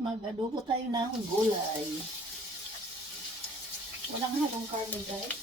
Mag-adobo tayo ng gulay. Walang halong karne, guys.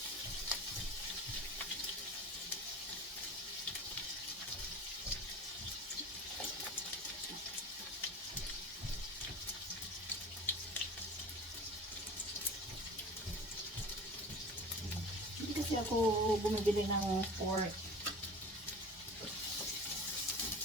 Hindi kasi ako bumibili ng pork.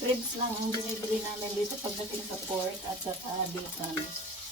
Ribs lang ang binibili namin dito pagdating sa pork at sa bacon.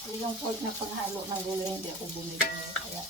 So, yung pork na panghalo ng gulay hindi ako bumibili. Kaya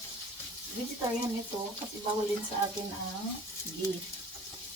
vegetarian ito kasi bawal din sa akin ang beef.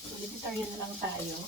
So, vegetarian lang tayo.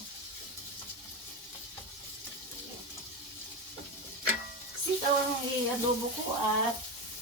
Sitaw ang i-adobo ko at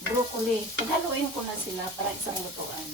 broccoli. Paghaluin ko na sila para isang lutuan.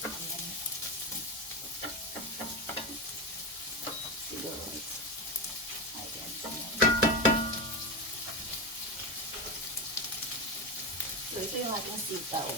Ayan. Siguro. Ayan. So, ito yung ating sitaw.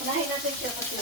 Unahin natin siya kasi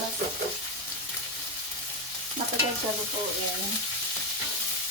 matagal siya lutuin.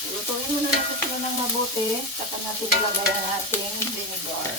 Lutuin muna natin sila ng mabuti. Saka natin ilagay ang ating vinegar.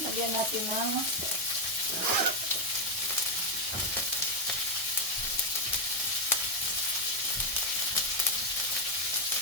Lagyan natin ng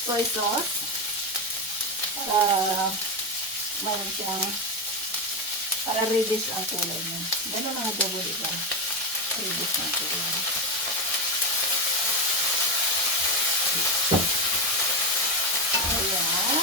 soy sauce para mayroon siyang para reddish ang kulay niya. Ganun ang adobo, diba? Reddish ang kulay. Ayan.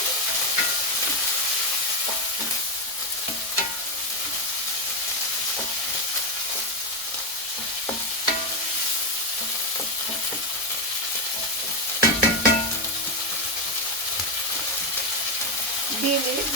Gilid.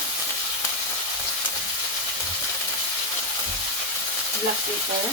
Black pepper.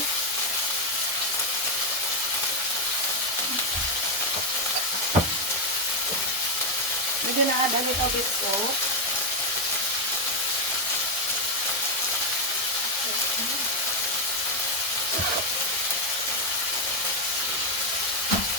We're gonna add a little bit salt.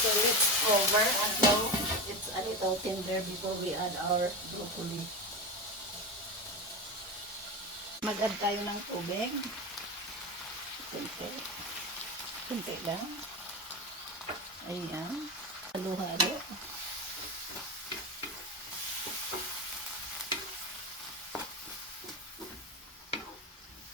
So let's cover until it's a little tender before we add our broccoli. Mag-add tayo ng tubig. Kunti. Kunti lang. Ayan. Halo-halo.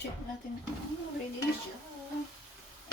Check natin kung ready na siya.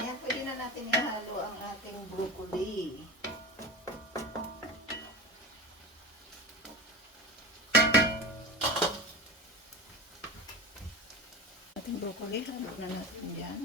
Ayan, pwede na natin ihalo ang ating broccoli. Ating broccoli, halo na natin yan.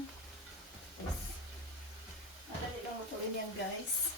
Tapos, madali lang lutuin yan, guys.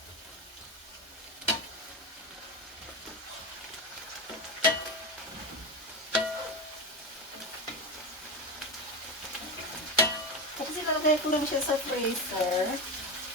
Tapos ilalagay ko lang siya sa freezer.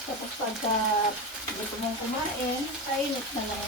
Tapos pagka gusto mong kumain, painit na lang.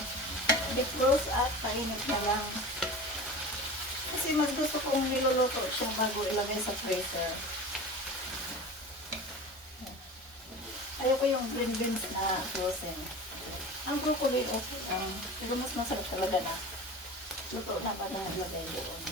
Defrost at painit na lang. Kasi mas gusto kong niluluto siya bago ilagay sa freezer. Ayoko yung green beans na frozen. Ang broccoli okay lang. Pero mas masarap talaga na luto na pa na ilagay doon.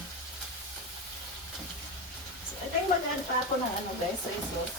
So, I think mag-add pa ako ng ano guys, soy sauce.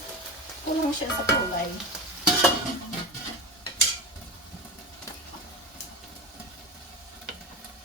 Kulong siya sa kulay.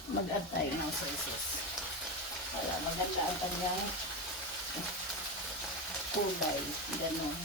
Mag-add tayo ng soy sauce. Para maganda ang kanyang kulay. Ganon.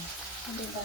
Diba?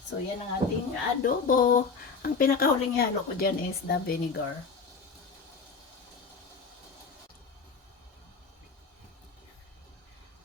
So, yan ang ating adobo. Ang pinakahuling ihalo ko dyan is the vinegar.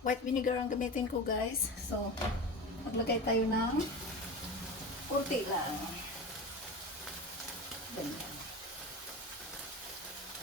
White vinegar ang gamitin ko guys. So, maglagay tayo ng kunti lang. Ganyan.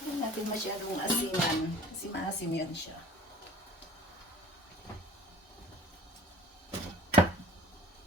Hindi natin masyadong asinan. Kasi maasim yan siya.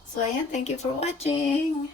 So, ayan. Thank you for watching.